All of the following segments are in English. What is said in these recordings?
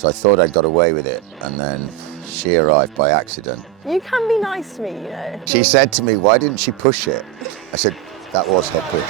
So I thought I'd got away with it, and then she arrived by accident. You can be nice to me, you know. She said to me, why didn't she push it? I said, that was her push.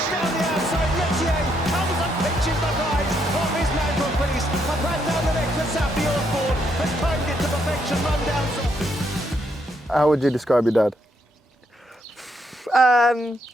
How would you describe your dad?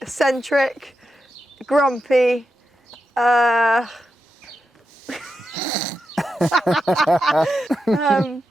Eccentric, grumpy,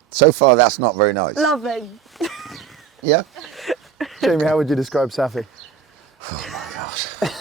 So far, that's not very nice. loving. Yeah? Jamie, how would you describe Saffie? Oh my God,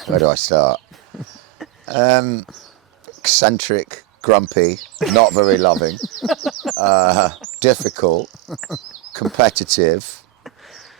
where do I start? Eccentric, grumpy, not very loving, difficult, competitive,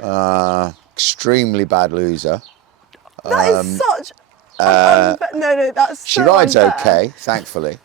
extremely bad loser. That is such no, that's She so rides unfair. okay, thankfully.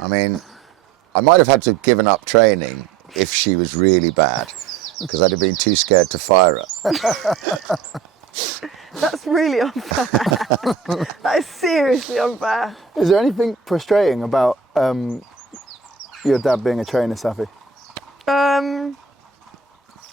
I mean, I might have had to have given up training if she was really bad, because I'd have been too scared to fire her. That's really unfair. That is seriously unfair. Is there anything frustrating about your dad being a trainer, Saffie? Well,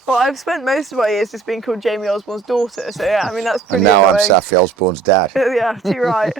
I've spent most of my years just being called Jamie Osborne's daughter, so yeah, I mean that's pretty And now I'm annoying. Saffie Osborne's dad. Yeah, you're right.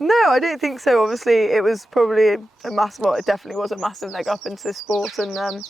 No, I don't think so. Obviously, it was probably a massive, well, it definitely was a massive leg up into sport, and I'm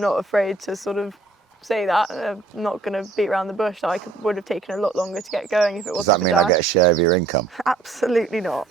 not afraid to sort of say that. I'm not going to beat around the bush. Like, it would have taken a lot longer to get going if it Does wasn't that for mean I Dad. get a share of your income? Absolutely not.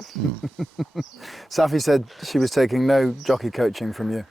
Saffie said she was taking no jockey coaching from you.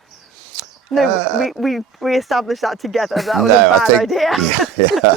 No, we established that together. That was No, a I bad think, idea. Yeah,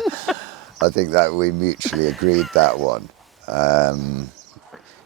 I think that we mutually agreed that one.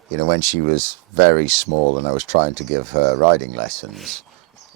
You know, when she was very small and I was trying to give her riding lessons,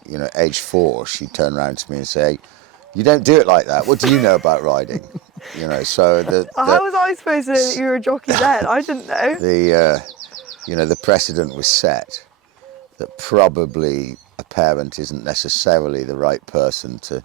you know, age 4, she'd turn around to me and say, "You don't do it like that. What do you know about riding?" You know, so How was I supposed to know that you were a jockey then? I didn't know. you know, the precedent was set that probably a parent isn't necessarily the right person to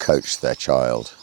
coach their child.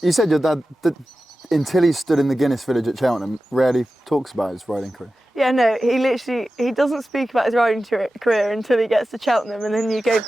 You said your dad, until he stood in the Guinness Village at Cheltenham, rarely talks about his riding career. Yeah, no, he doesn't speak about his riding career until he gets to Cheltenham, and then you go,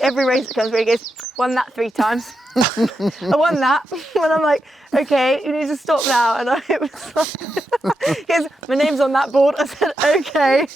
every race that comes where he goes, won that 3 times. I won that. And I'm like, okay, you need to stop now. And it was like, he goes, my name's on that board. I said, okay.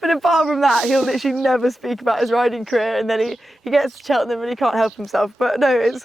But apart from that, he'll literally never speak about his riding career, and then he gets to Cheltenham and he can't help himself. But no, it's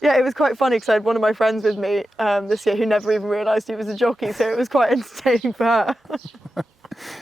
yeah, it was quite funny because I had one of my friends with me this year who never even realised he was a jockey, so it was quite entertaining for her.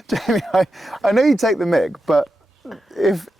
Jamie, I know you take the mick, but if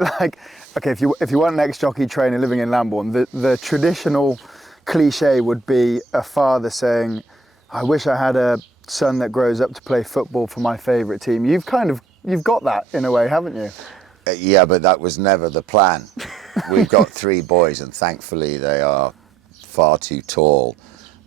you weren't an ex-jockey trainer living in Lambourne, the traditional cliche would be a father saying, "I wish I had a son that grows up to play football for my favourite team." You've got that in a way, haven't you? Yeah, but that was never the plan. We've got 3 boys, and thankfully they are far too tall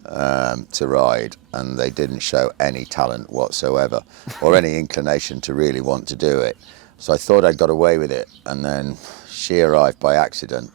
to ride, and they didn't show any talent whatsoever or any inclination to really want to do it. So I thought I'd got away with it, and then she arrived by accident,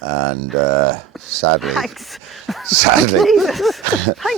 and sadly, Thank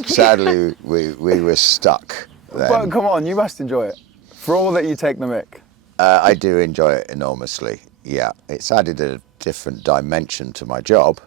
you. sadly we were stuck then. But come on, you must enjoy it. For all that you take the mick. I do enjoy it enormously. Yeah, it's added a different dimension to my job.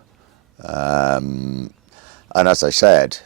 And as I said,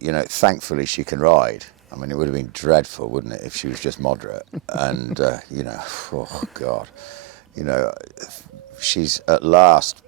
you know, thankfully she can ride. I mean, it would have been dreadful, wouldn't it, if she was just moderate? And, you know, oh God, you know, she's at last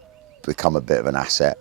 become a bit of an asset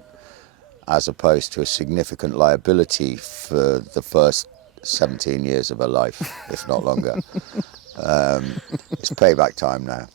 as opposed to a significant liability for the first 17 years of her life, if not longer. It's payback time now.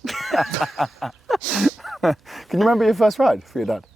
Can you remember your first ride for your dad?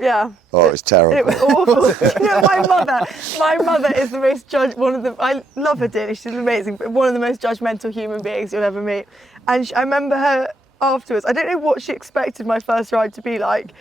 Yeah. Oh, it was terrible. It was awful. You know, my mother is the most I love her dearly, she's amazing, but one of the most judgmental human beings you'll ever meet. And I remember her afterwards, I don't know what she expected my first ride to be like.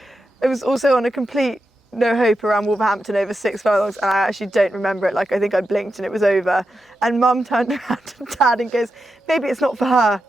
It was also on a complete no hope around Wolverhampton over 6 furlongs, and I actually don't remember it. Like, I think I blinked and it was over. And Mum turned around to Dad and goes, "Maybe it's not for her."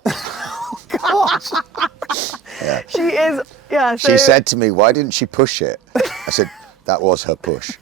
God. Yeah. She is, yeah. So, She said to me, "Why didn't she push it?" I said, "That was her push."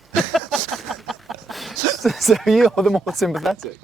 So you're the more sympathetic.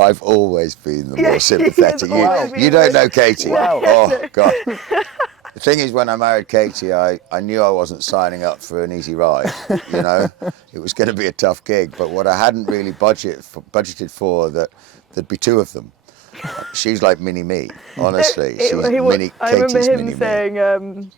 I've always been the Yeah, more sympathetic. he has always been You don't know Katie. Wow. Oh, God. The thing is, when I married Katie, I knew I wasn't signing up for an easy ride, you know. It was going to be a tough gig, but what I hadn't really budgeted for, that there'd be two of them. She's like mini-me, honestly. She's mini I remember Katie's him mini-me. saying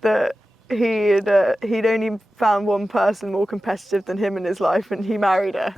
that he'd only found one person more competitive than him in his life, and he married her,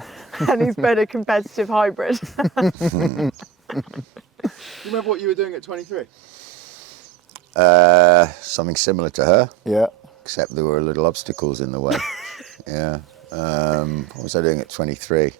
and he's been a competitive hybrid. Do you remember what you were doing at 23? Something similar to her, Yeah. except there were little obstacles in the way. Yeah. What was I doing at 23?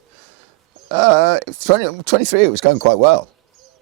23, it was going quite well.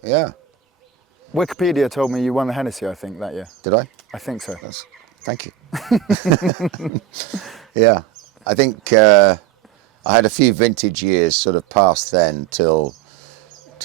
Yeah. Wikipedia told me you won the Hennessy, I think, that year. Did I? I think so. Thank you. Yeah. I think I had a few vintage years sort of past then till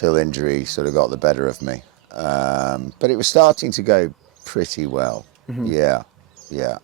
injury sort of got the better of me. But it was starting to go pretty well. Mm-hmm. Yeah.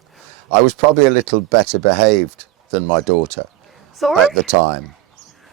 I was probably a little better behaved than my daughter Sorry? at the time.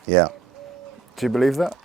Yeah. Do you believe that?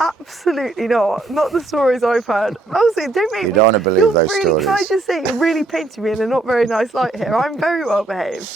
Absolutely not. Not the stories I've heard. Honestly, don't make me. You don't want to believe those stories. Can I just say, you're really painting me in a not very nice light here. I'm very well behaved.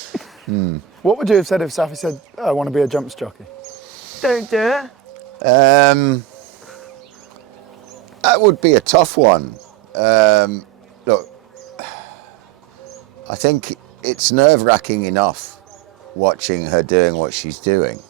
What would you have said if Saffie said, I want to be a jumps jockey? Don't do it. That would be a tough one. Look, I think it's nerve-wracking enough watching her doing what she's doing,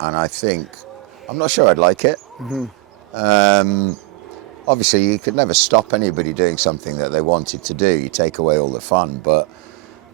and I'm not sure I'd like it. Mm-hmm. Obviously, you could never stop anybody doing something that they wanted to do. You take away all the fun, but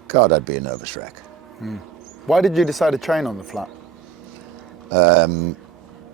God, I'd be a nervous wreck. Why did you decide to train on the flat?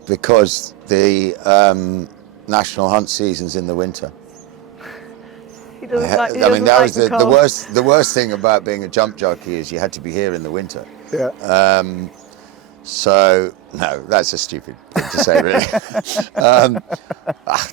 Because the national hunt season's in the winter. He doesn't like. I mean, that was the worst thing about being a jump jockey is you had to be here in the winter. Yeah. So no, that's a stupid thing to say, really.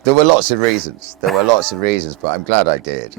There were lots of reasons. But I'm glad I did.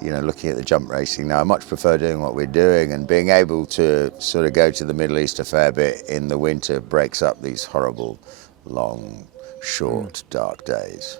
Looking at the jump racing now, I much prefer doing what we're doing, and being able to sort of go to the Middle East a fair bit in the winter breaks up these horrible, long, short, dark days.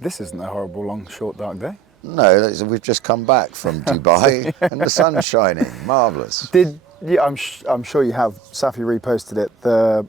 This isn't a horrible, long, short, dark day. No, we've just come back from Dubai and the sun's shining. Marvellous. I'm sure you have. Saffie reposted it. The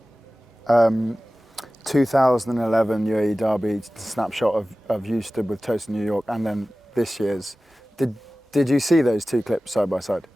2011 UAE Derby snapshot of you stood with Toast in New York, and then this year's. Did you see those two clips side by side?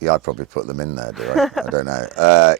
Yeah, I probably put them in there, do I? I don't know.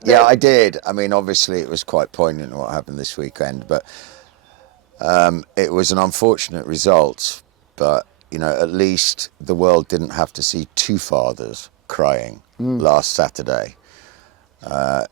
Yeah, I did. I mean, obviously it was quite poignant what happened this weekend, but it was an unfortunate result. But, at least the world didn't have to see two fathers crying last Saturday.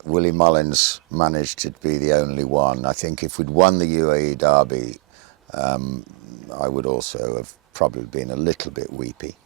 Willie Mullins managed to be the only one. I think if we'd won the UAE Derby, I would also have probably been a little bit weepy.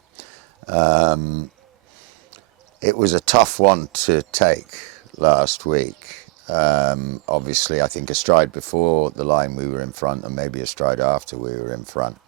It was a tough one to take last week. Obviously, I think a stride before the line we were in front, and maybe a stride after we were in front.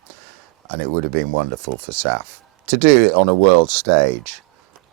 And it would have been wonderful for Saff to do it on a world stage.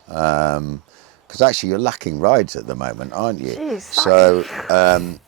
Because actually you're lacking rides at the moment, aren't you? Jeez, so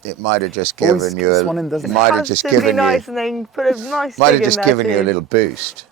it might have just given you a little boost.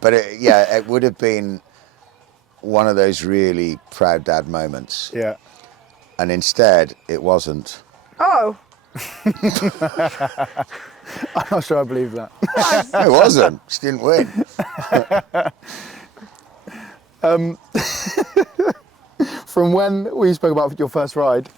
But it would have been one of those really proud dad moments. Yeah. And instead it wasn't. Oh. I'm not sure I believe that. It wasn't. She didn't win. From when we spoke about your first ride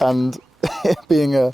and it being a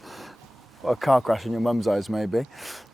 car crash in your mum's eyes maybe,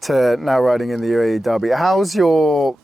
to now riding in the UAE Derby, how's your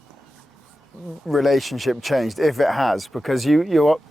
relationship changed, if it has? Because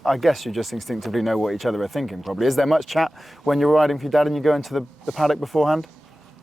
I guess you just instinctively know what each other are thinking probably. Is there much chat when you're riding for your dad and you go into the paddock beforehand?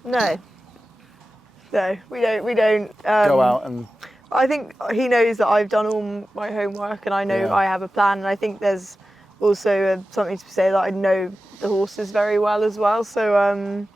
No, we don't. Go out and... I think he knows that I've done all my homework and I know I have a plan, and I think there's also something to say that I know the horses very well as well. So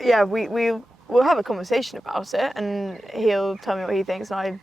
we'll have a conversation about it, and he'll tell me what he thinks and I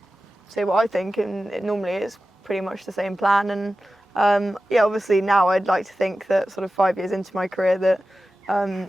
say what I think, and normally it's pretty much the same plan, and yeah, obviously now I'd like to think that sort of 5 years into my career that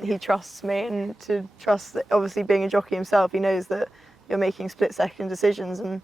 he trusts me, and to trust that obviously being a jockey himself, he knows that you're making split-second decisions, and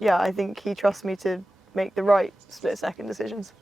yeah, I think he trusts me to make the right split-second decisions.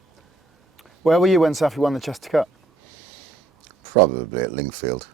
Where were you when Saffie won the Chester Cup? Probably at Lingfield.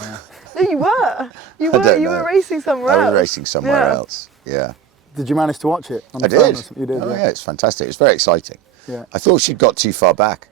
No, you were. You were racing somewhere else. I was racing somewhere else. Yeah. Did you manage to watch it? On the I phone or did. something? You did. Oh yeah, it's fantastic. It's very exciting. Yeah. I thought she'd got too far back.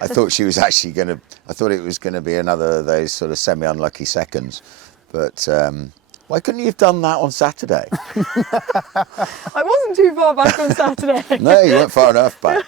I thought she was actually going to. I thought it was going to be another of those sort of semi-unlucky seconds. But why couldn't you have done that on Saturday? I wasn't too far back on Saturday. No, you weren't far enough back.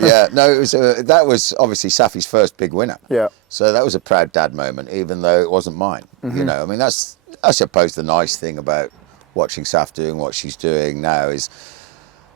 Yeah, no, it was that was obviously Saffie's first big winner. Yeah. So that was a proud dad moment, even though it wasn't mine. You know, I mean, that's I suppose the nice thing about watching Saff doing what she's doing now is,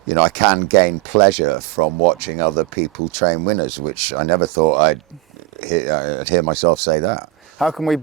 you know, I can gain pleasure from watching other people train winners, which I never thought I'd hear myself say that. How can we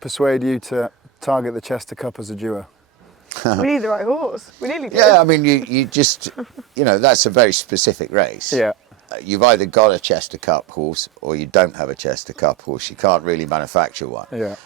persuade you to target the Chester Cup as a duo? We need the right horse. We nearly did. Yeah, I mean, you just, you know, that's a very specific race. Yeah. You've either got a Chester Cup horse or you don't have a Chester Cup horse. You can't really manufacture one. Yeah.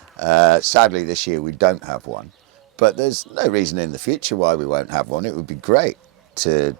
Sadly, this year we don't have one. But there's no reason in the future why we won't have one. It would be great to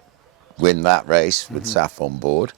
win that race with Saff on board.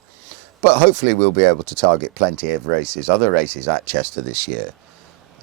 But hopefully we'll be able to target plenty of races, other races at Chester this year.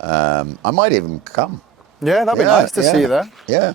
I might even come. Yeah, that'd be nice to see you there. Yeah.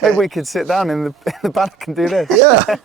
Maybe we could sit down in the paddock and do this. Yeah.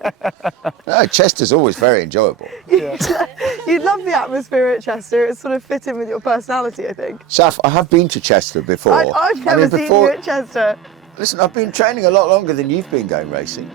No, Chester's always very enjoyable. You'd love the atmosphere at Chester. It's sort of fit in with your personality, I think. Saff, I have been to Chester before. I've never seen you at Chester. Listen, I've been training a lot longer than you've been going racing.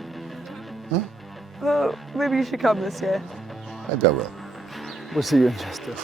Well, maybe you should come this year. Maybe I will. We'll see you in Chester.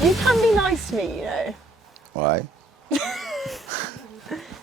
You can be nice to me, you know. Why?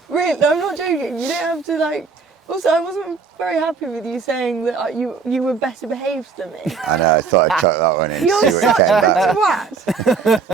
Really, no, I'm not joking. You don't have to like. Also, I wasn't very happy with you saying that you were better behaved than me. I know, I thought I'd chuck that one in, You're see what you such came back with. a twat.